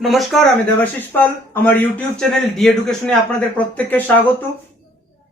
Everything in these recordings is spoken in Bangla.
নমস্কার, আমি দেবাশিস পাল। আমার ইউটিউব চ্যানেল ডি এডুকেশনে আপনাদের প্রত্যেককে স্বাগত।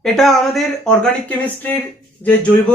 এটা আমাদের অর্গানিক কেমিস্ট্রির যে জৈব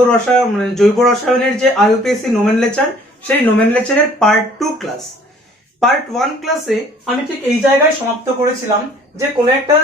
রসায়নের যে আইইউপিএসসি নোমেনলেচার, সেই নোমেনলেচারের পার্ট 2 ক্লাস। পার্ট 1 ক্লাসে আমি ঠিক এই জায়গায় সমাপ্ত করেছিলাম যে কোনো একটা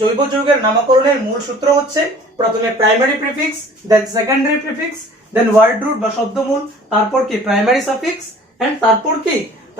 জৈব যৌগের নামকরণের মূল সূত্র হচ্ছে প্রথমে প্রাইমারি প্রিফিক্স, দেন সেকেন্ডারি প্রিফিক্স, দেন ওয়ার্ড রুট বা শব্দমূল, তারপর কি প্রাইমারি সাফিক্স, এন্ড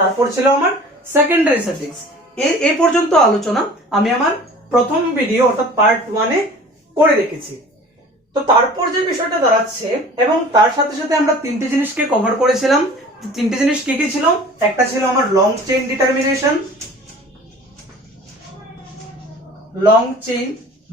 তারপর ছিল আমার সেকেন্ডারি সাফিক্স। এই পর্যন্ত আলোচনা আমি আমার প্রথম ভিডিও অর্থাৎ পার্ট 1 এ করে রেখেছি। তো তারপর যে বিষয়টা দাঁড়াচ্ছে, এবং তার সাথে সাথে আমরা তিনটে জিনিসকে কভার করেছিলাম। তিনটে জিনিস কি কি ছিল? একটা ছিল আমার long chain determination, long chain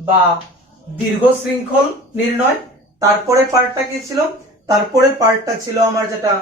বা দীর্ঘ শৃঙ্খল নির্ণয়। তারপরে পার্টটা কি ছিল? তারপরে পার্টটা ছিল আমার যেটা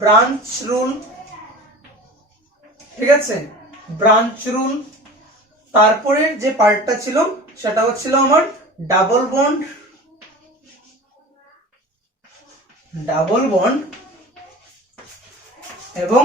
ব্রাঞ্চ রুল, ঠিক আছে, ব্রাঞ্চ রুল। তারপরে যে পার্টটা ছিল সেটা হচ্ছিল আমার ডাবল বন্ড এবং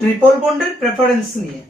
ট্রিপল বন্ডের প্রেফারেন্স নিয়ে।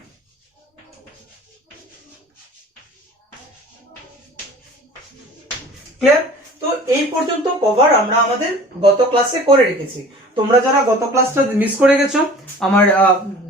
ক্লিয়ার? তো এই পর্যন্ত কভার আমরা আমাদের গত ক্লাসে করে রেখেছি। তোমরা যারা গত ক্লাসটা মিস করে গেছো, আমার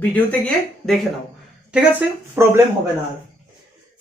ভিডিওতে গিয়ে দেখে নাও, ঠিক আছে? প্রবলেম হবে না আর।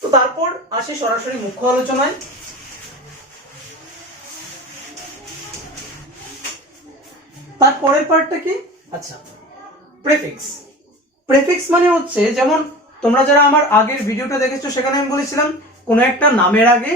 তো তারপর আসি সরাসরি মুখ্য আলোচনায়। তারপরের পার্টটা কি? আচ্ছা, প্রেফিক্স। প্রেফিক্স মানে হচ্ছে, যেমন তোমরা যারা আমার আগের ভিডিওটা দেখেছো সেখানে আমি বলেছিলাম কোন একটা নামের আগে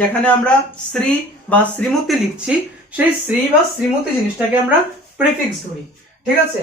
যেখানে আমরা শ্রী বা শ্রীমতী লিখছি, সেই শ্রী বা শ্রীমতী জিনিসটাকে আমরা প্রেফিক্স ধরি, ঠিক আছে?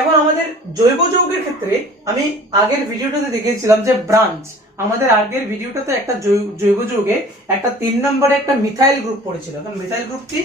এখন আমাদের জৈব যৌগের ক্ষেত্রে আমি আগের ভিডিওটাতে দেখিয়েছিলাম যে ব্রাঞ্চ, আমাদের আগের ভিডিওটাতে একটা জৈব যৌগে একটা 3 নম্বরে একটা মিথাইল গ্রুপ পড়েছিল। কারণ মিথাইল গ্রুপ কি?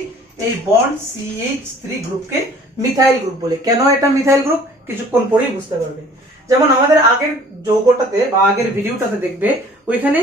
এই বন্ড CH3 গ্রুপকে মিথাইল গ্রুপ বলে। কেন এটা মিথাইল গ্রুপ কিছুক্ষণ পরেই বুঝতে পারবে। যেমন আমাদের আগের যৌগটাতে বা আগের ভিডিওটাতে দেখবে ওইখানে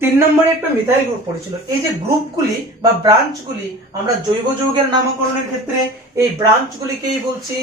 3 নম্বরে একটা মিথাইল গ্রুপ পড়েছিল। এই যে গ্রুপগুলি বা ব্রাঞ্চগুলি, আমরা জৈব যৌগের নামকরণের ক্ষেত্রে এই ব্রাঞ্চগুলিকেই বলছি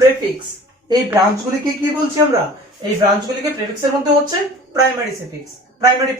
প্রেফিক্স। এই ব্রাঞ্চগুলিকে কি বলছি আমরা? এই ব্রাঞ্চগুলিকে প্রেফিক্সের মধ্যে হচ্ছে প্রাইমারি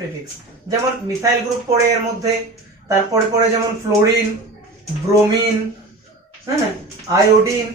প্রেফিক্স। যেমন মিথাইল গ্রুপ পড়ে এর মধ্যে, তারপরে পড়ে যেমন ফ্লোরিন, ব্রোমিন, হ্যাঁ, আয়োডিন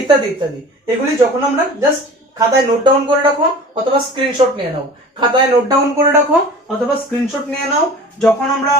ইত্যাদি ইত্যাদি। এগুলি যখন আমরা জাস্ট খাতায় নোট ডাউন করে রাখো অথবা স্ক্রিনশট নিয়ে নাও, খাতায় নোট ডাউন করে রাখো অথবা স্ক্রিনশট নিয়ে নাও। যখন আমরা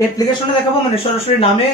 অ্যাপ্লিকেশনে দেখাবো, মানে সরাসরি নামে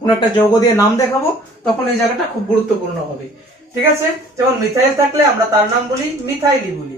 কোন একটা যৌগ দিয়ে নাম দেখাবো, তখন এই জায়গাটা খুব গুরুত্বপূর্ণ হবে, ঠিক আছে? যেমন মিথাইল থাকলে আমরা তার নাম বলি মিথাইলি বলি।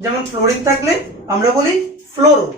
যেমন ফ্লোরিন থাকলে আমরা বলি ফ্লোরো,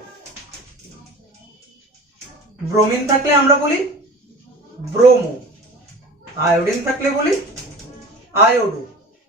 ব্রোমিন থাকলে আমরা বলি ব্রোমো, আয়োডিন থাকলে বলি আয়োডো।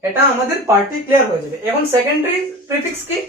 এটা আমাদের পার্টি ক্লিয়ার হয়ে যাবে। এখন সেকেন্ডারি প্রিফিক্স কি?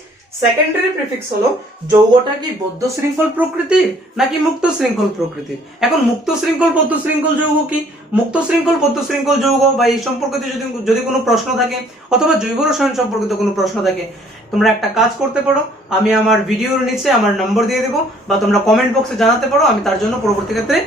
সেকেন্ডারি প্রিফিক্স হলো যৌগটা কি বদ্ধ শৃঙ্খল প্রকৃতির নাকি মুক্ত শৃঙ্খল প্রকৃতির। এখন মুক্ত শৃঙ্খল বদ্ধ শৃঙ্খল যৌগ কি? মুক্ত শৃঙ্খল বদ্ধ শৃঙ্খল যৌগ বা এই সম্পর্কিত যদি কোনো প্রশ্ন থাকে অথবা জৈব রসায়ন সম্পর্কিত কোনো প্রশ্ন থাকে, তোমরা একটা কাজ করতে পারো, আমি আমার ভিডিওর নিচে আমার নম্বর দিয়ে দেবো, বা তোমরা কমেন্ট বক্সে জানাতে পারো, আমি তার জন্য পরবর্তী ক্ষেত্রে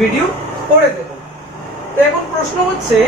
ভিডিও করে দেবো। তো এখন প্রশ্ন হচ্ছে,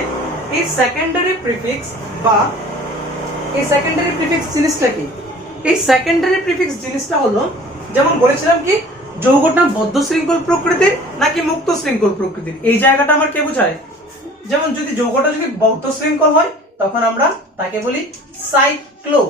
এই সেকেন্ডারি প্রিফিক্স বা এই সেকেন্ডারি প্রিফিক্স জিনিসটা কি? এই সেকেন্ডারি প্রিফিক্স জিনিসটা হলো, যেমন বলেছিলাম কি যৌগটা বদ্ধ শৃঙ্খল প্রকৃতির নাকি মুক্ত শৃঙ্খল প্রকৃতির, এই জায়গাটা আমার কে বোঝায়? যেমন যদি যৌগটা যদি বদ্ধ শৃঙ্খল হয় তখন আমরা তাকে বলি সাইক্লো,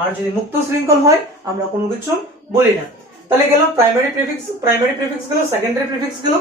আর যদি মুক্ত শৃঙ্খল হয় আমরা কোনো কিছু বলি না। তাহলে গেল প্রাইমারি প্রিফিক্স গেল, সেকেন্ডারি প্রিফিক্স গেল।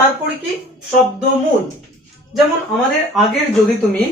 তারপরে কি শব্দমূল। যেমন আমাদের আগের, যদি তুমি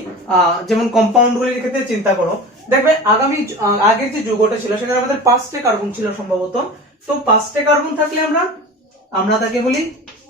যেমন কম্পাউন্ড গুলির ক্ষেত্রে চিন্তা করো, দেখবে আগের যে যৌগটা ছিল সেখানে আমাদের 5টে কার্বন ছিল সম্ভবত। তো 5টে কার্বন থাকলে আমরা তাকে বলি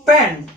প্যান্ট।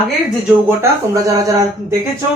আগের যে যৌগটা তোমরা যারা যারা দেখেছো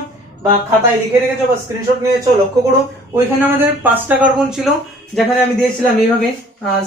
বা খাতায় লিখে রেখেছো বা স্ক্রিনশট নিয়েছো, লক্ষ্য করো ওইখানে আমাদের 5টা কার্বন ছিল, যেখানে আমি দিয়েছিলাম এইভাবে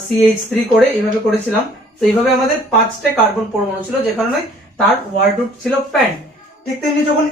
CH3 করে এইভাবে করেছিলাম। তো এইভাবে আমাদের 5টে কার্বন পরমাণু ছিল, যে কারণে তার ওয়ার্ড রুট ছিল প্যান্ট। ঠিক তেমনি যখন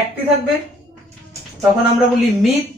একটি থাকবে তখন আমরা বলি মিথ।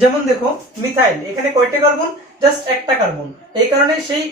যেমন দেখো মিথাইল, এখানে কয়টা কার্বন? জাস্ট একটা কার্বন, এই কারণে সেই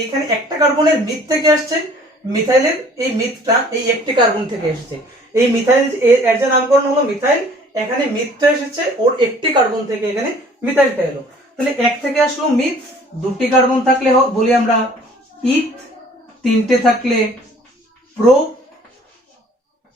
এইখানে একটা কার্বনের মিথ থেকে আসছে, মিথাইলের এই মিথটা এই একটি কার্বন থেকে এসেছে, এই মিথাইল এর যে নামকরণ হলো মিথাইল, এখানে মিথটা এসেছে ওর একটি কার্বন থেকে, এখানে মিথাইলটা এলো। তাহলে এক থেকে আসলো মিথ, দুটি কার্বন থাকলে বলি আমরা ইথ, তিনটে থাকলে প্রো,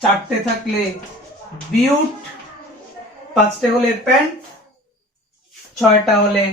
চারটে থাকলে বিউট, পাঁচটে হলে প্যান্ট, ছয়টা হলে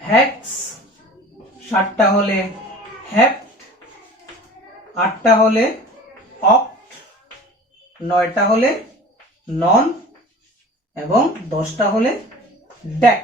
হেক্স, সাতটা হলে হেপ্ট, আটটা হলে অক্ট, নয়টা হলে নন এবং 10টা হলে ড্যাক।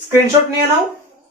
স্ক্রিনশট নিয়ে নাও,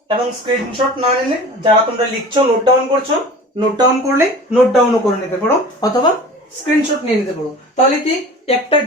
এবং স্ক্রিনশট না নিলে যারা তোমরা লিখছো নোট ডাউন করছো, নোট ডাউন করলে নোট ডাউনও করে নিতে পারো অথবা স্ক্রিনশট নিয়ে নিতে পারো। তাহলে কি একটা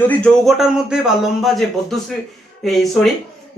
যদি যৌগটার মধ্যে বা লম্বা যে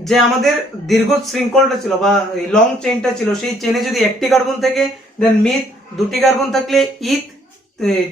যে আমাদের দীর্ঘ শৃঙ্খলটা ছিল বা লং চেইনটা ছিল, সেই চেনে যদি একটি কার্বন থেকে দেন মিথ, দুটি কার্বন থাকলে ইথ,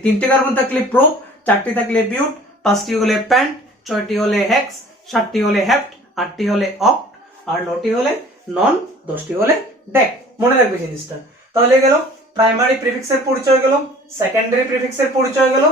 তিনটে কার্বন থাকলে প্রো, চারটি থাকলে বিউট, পাঁচটি হলে প্যান্ট, ছয়টি হলে হেক্স, সাতটি হলে হেপ্ট, আটটি হলে অক্ট, আর 9টি হলে নন, 10টি হলে ড্যাক। মনে রাখবে জিনিসটা। তাহলে গেল প্রাইমারি প্রিফিক্সের পরিচয় গেল, সেকেন্ডারি প্রিফিক্সের পরিচয় গেল,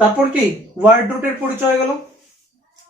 তারপর কি ওয়ার্ড রুটের পরিচয় গেল,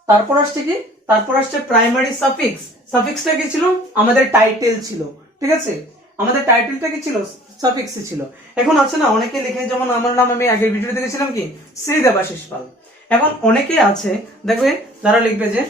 তারপর আসছে কি, তারপর আসছে প্রাইমারি সাফিক্স। সাফিক্সটা কি ছিল? আমাদের টাইটেল ছিল, ঠিক আছে, আমাদের টাইটেলটা কি ছিল? সাফিক্স ছিল। এখন আছে না অনেকে লিখে, যেমন আমার নাম, আমি আগের ভিডিওতে দেখেছিলাম কি শ্রী দেবাশিস পাল। এখন অনেকে আছে দেখবে যারা লিখবে যে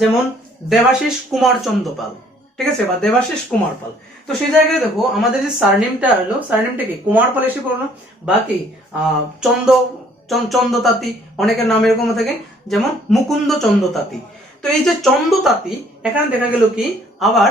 যেমন দেবাশিস কুমার চন্দ্র পাল, ঠিক আছে, বা দেবাশিস কুমার পাল। তো সেই জায়গায় দেখো আমাদের যে সারনেমটা হলো, সারনেমটা কি কুমার পাল এসে পড়লো, বাকি চন্দ্রতাঁতি, অনেকের নাম এরকম থাকে, যেমন মুকুন্দ চন্দ্রতাঁতি। তো এই যে চন্দ্রতাঁতি, এখানে দেখা গেল কি আবার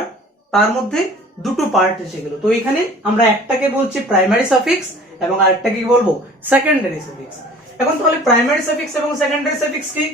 তার মধ্যে দুটো পার্ট এসে গেল। তো এখানে আমরা একটাকে বলছি প্রাইমারি সাফিক্স এবং আরেকটাকে কি বলবো? Secondary suffix. এখন তাহলে প্রাইমারি সাফিক্স এবং সেকেন্ডারি সাফিক্স কি?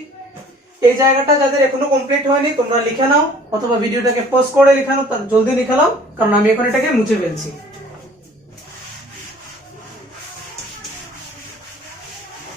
এই জায়গাটা যাদের এখনো কমপ্লিট হয়নি তোমরা লিখে নাও, অথবা ভিডিওটাকে পজ করে লিখে নাও, জলদি লিখে নাও, কারণ আমি এখন এটাকে মুছে ফেলছি।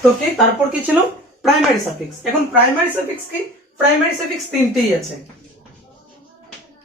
তো কি তারপর কি ছিল? Primary suffix. এখন প্রাইমারি সাফিক্স কি? প্রাইমারি সাফিক্স তিনটেই আছে।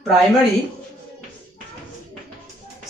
প্রাইমারি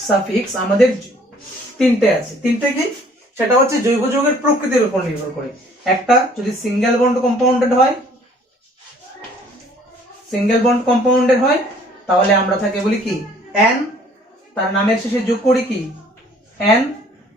সাফিক্স আমাদের তিনটে আছে। তিনটে কি? সেটা হচ্ছে জৈব যৌগের প্রকৃতির উপর নির্ভর করে। একটা যদি সিঙ্গেল বন্ড কম্পাউন্ডেড হয়, সিঙ্গেল বন্ড কম্পাউন্ডেড হয় তাহলে আমরা তাকে বলি কি এন, তার নামের শেষে যোগ করি কি এন।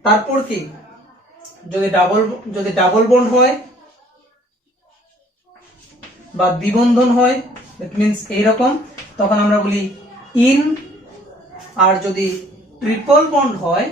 তারপর কি যদি ডাবল বন্ড হয় বা দ্বিবন্ধন হয়, দ্যাট মিন্স এইরকম, তখন আমরা বলি ইন। আর যদি ট্রিপল বন্ড হয়,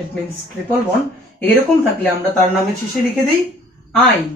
ইট মিন্স ট্রিপল বন্ড, এরকম থাকলে আমরা তার নামের শেষে লিখে দিই আইন।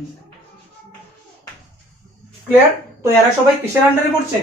ক্লিয়ার? তো এরা সবাই কিসের আন্ডারে পড়ছে?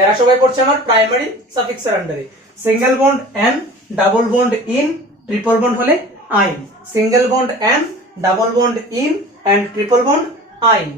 এরা সবাই পড়ছে আমার প্রাইমারি সাফিক্সের আন্ডারে। Single bond ane, double bond ene, triple bond হলে yne. Single bond ane, double bond ene and triple bond yne.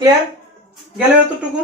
Clear? গেল এতটুকু।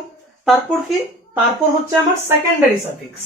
তারপর কি? তারপর হচ্ছে আমার সেকেন্ডারি সাফিক্স।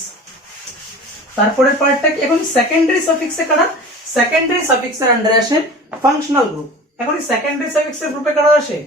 তারপরের পার্টটা কি? এখন সেকেন্ডারি সাফিক্সে কারা? সেকেন্ডারি সাফিক্সের আন্ডারে আসে ফাংশনাল গ্রুপ। এখন সেকেন্ডারি সাফিক্সের গ্রুপে কারা আসে?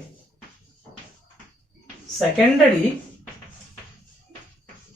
সেকেন্ডারি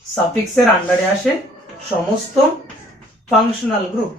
সাফিক্সের আন্ডারে আসে সমস্ত ফাংশনাল গ্রুপ।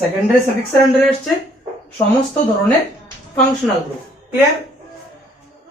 সেকেন্ডারি সাফিক্সের আন্ডারে আসছে সমস্ত ধরনের ফাংশনাল গ্রুপ। ক্লিয়ার?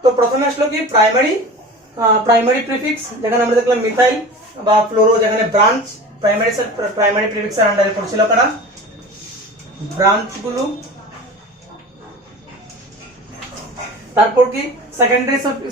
তো প্রথমে আসলো কি প্রাইমারি প্রিফিক্স, যেখানে আমরা দেখলাম মিথাইল বা ফ্লোরো, যেখানে ব্রাঞ্চ। প্রাইমারি প্রিফিক্সের আন্ডারে পড়ছিল কারা? ব্রাঞ্চ গুলো। তারপর কি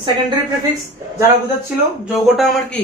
সেকেন্ডারি প্রিফিক্স, যারা বোঝাচ্ছিল যৌগটা আমার কি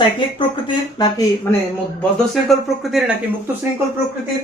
সাইক্লিক প্রকৃতির নাকি মানে বদ্ধ শৃঙ্খল প্রকৃতির নাকি মুক্ত শৃঙ্খল প্রকৃতির।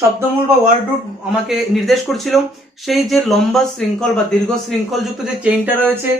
শব্দমূল বা ওয়ার্ড রুট আমাকে নির্দেশ করছিল সেই যে লম্বা শৃঙ্খল বা দীর্ঘ শৃঙ্খল যুক্ত যে চেইনটা রয়েছে,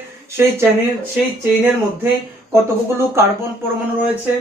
সেই চেইনের মধ্যে কতগুলো কার্বন পরমাণু রয়েছে।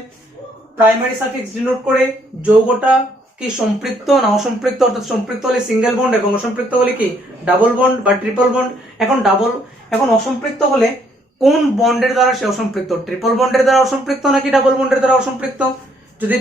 প্রাইমারি সাফিক্স ডিনোট করে যৌগটা কি সম্পৃক্ত না অসম্পৃক্ত, অর্থাৎ সম্পৃক্ত হলে সিঙ্গেল বন্ড এবং অসম্পৃক্ত হলে কি ডাবল বন্ড বা ট্রিপল বন্ড। এখন অসম্পৃক্ত হলে কোন বন্ডের দ্বারা সে অসম্পৃক্ত? ট্রিপল বন্ডের দ্বারা অসম্পৃক্ত নাকি ডাবল বন্ডের দ্বারা অসম্পৃক্ত? যদি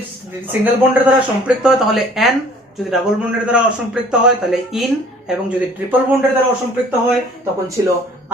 সিঙ্গেল বন্ডের দ্বারা সম্পৃক্ত হয় তাহলে এন, যদি ডাবল বন্ডের দ্বারা অসম্পৃক্ত হয় তাহলে ইন, এবং যদি ট্রিপল বন্ডের দ্বারা অসম্পৃক্ত হয় তখন ছিল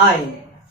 আই।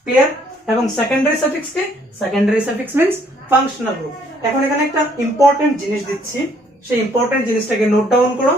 ক্লিয়ার? এবং সেকেন্ডারি সাফিক্স কি? Secondary suffix means functional group. এখন এখানে একটা ইম্পর্টেন্ট জিনিস দিচ্ছি, সেই ইম্পর্টেন্ট জিনিসটাকে নোট ডাউন করো।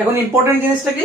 এখন ইম্পর্টেন্ট জিনিসটা কি?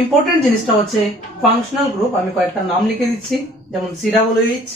ইম্পর্টেন্ট জিনিসটা হচ্ছে ফাংশনাল গ্রুপ। আমি কয়েকটা নাম লিখে দিচ্ছি, যেমন COOH,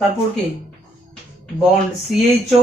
তারপর কি বন্ড CHO,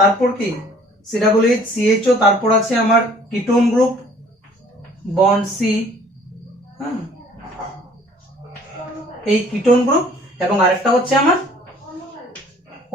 তারপর কি COOH CHO, তারপর আছে আমার কিটোন গ্রুপ বন্ড C, হ্যাঁ এই কিটোন গ্রুপ, এবং আরেকটা হচ্ছে আমার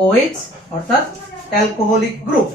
OH অর্থাৎ অ্যালকোহলিক গ্রুপ।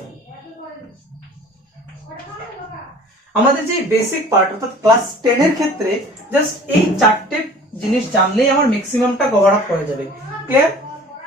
আমাদের যে বেসিক পার্ট অর্থাৎ ক্লাস 10 এর ক্ষেত্রে জাস্ট এই চারটে জিনিস জানলেই আমার ম্যাক্সিমামটা কভার আপ করা যাবে। ক্লিয়ার?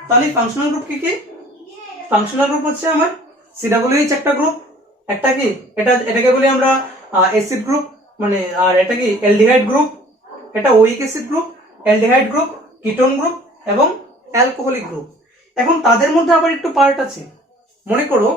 তাহলে ফাংশনাল গ্রুপ কি কি? ফাংশনাল গ্রুপ হচ্ছে আমার COOH একটা গ্রুপ, একটা কি এটাকে বলি আমরা অ্যাসিড গ্রুপ, মানে আর এটা কি অ্যালডিহাইড গ্রুপ, এটা ওইক acid group, aldehyde group, ketone group এবং অ্যালকোহলিক গ্রুপ। এখন তাদের মধ্যে আবার একটু পার্ট আছে। মনে করো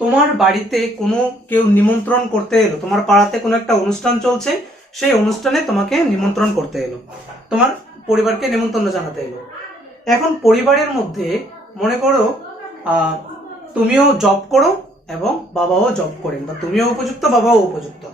তোমার বাড়িতে কোনো কেউ নিমন্ত্রণ করতে এলো, তোমার পাড়াতে কোনো একটা অনুষ্ঠান চলছে, সেই অনুষ্ঠানে তোমাকে নিমন্ত্রণ করতে এলো, তোমার পরিবারকে নিমন্ত্রণ জানাতে এলো। এখন পরিবারের মধ্যে মনে করো তুমিও জব করো এবং বাবাও জব করেন, বা তুমিও উপযুক্ত বাবাও উপযুক্ত।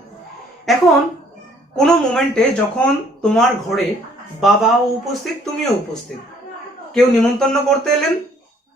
এখন কোনো মোমেন্টে যখন তোমার ঘরে বাবাও উপস্থিত তুমিও উপস্থিত, কেউ নিমন্ত্রণ করতে এলেন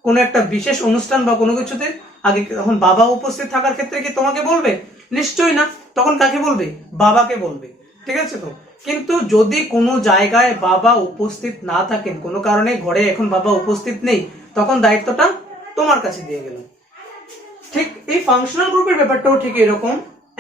কোনো একটা বিশেষ অনুষ্ঠান বা কোনো কিছুতে, আগে তখন বাবা উপস্থিত থাকার ক্ষেত্রে কি তোমাকে বলবে? নিশ্চয়ই না। তখন কাকে বলবে? বাবাকে বলবে। ঠিক আছে তো? কিন্তু যদি কোনো জায়গায় বাবা উপস্থিত না থাকেন, কোনো কারণে ঘরে এখন বাবা উপস্থিত নেই, তখন দায়িত্বটা তোমার কাছে দিয়ে গেল। ঠিক এই ফাংশনাল গ্রুপের ব্যাপারটাও ঠিক এরকম।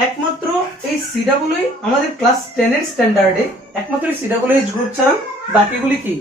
একমাত্র এই COOH আমাদের ক্লাস 10 এর স্ট্যান্ডার্ডে একমাত্র এই COOH গ্রুপ ছাড়া বাকিগুলি কি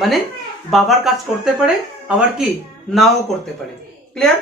মানে বাবার কাজ করতে পারে, আবার কি নাও করতে পারে। ক্লিয়ার?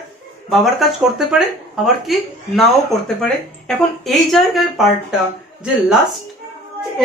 বাবার কাজ করতে পারে, আবার কি নাও করতে পারে। এখন এই জায়গায় পার্টটা যে লাস্ট,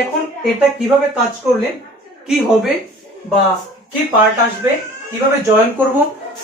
এখন এটা কিভাবে কাজ করলে কি হবে বা কি পার্ট আসবে, কিভাবে জয়েন করব,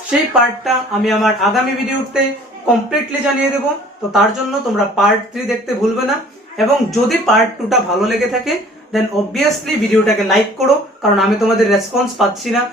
সেই পার্টটা আমি আমার আগামী ভিডিওতে কমপ্লিটলি জানিয়ে দেব। তো তার জন্য তোমরা পার্ট 3 দেখতে ভুলবে না, এবং যদি পার্ট 2টা ভালো লেগে থাকে দেন অবভিয়াসলি ভিডিওটাকে লাইক করো, কারণ আমি তোমাদের রেসপন্স পাচ্ছি না।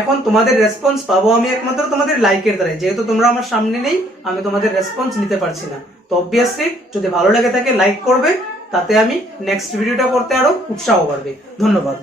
এখন তোমাদের রেসপন্স পাবো আমি একমাত্র তোমাদের লাইকের দ্বারা, যেহেতু তোমরা আমার সামনে নেই আমি তোমাদের রেসপন্স নিতে পারছি না। তো অবভিয়াসলি যদি ভালো লেগে থাকে লাইক করবে, তাতে আমি নেক্সট ভিডিওটা করতে আরো উৎসাহ বাড়বে। ধন্যবাদ।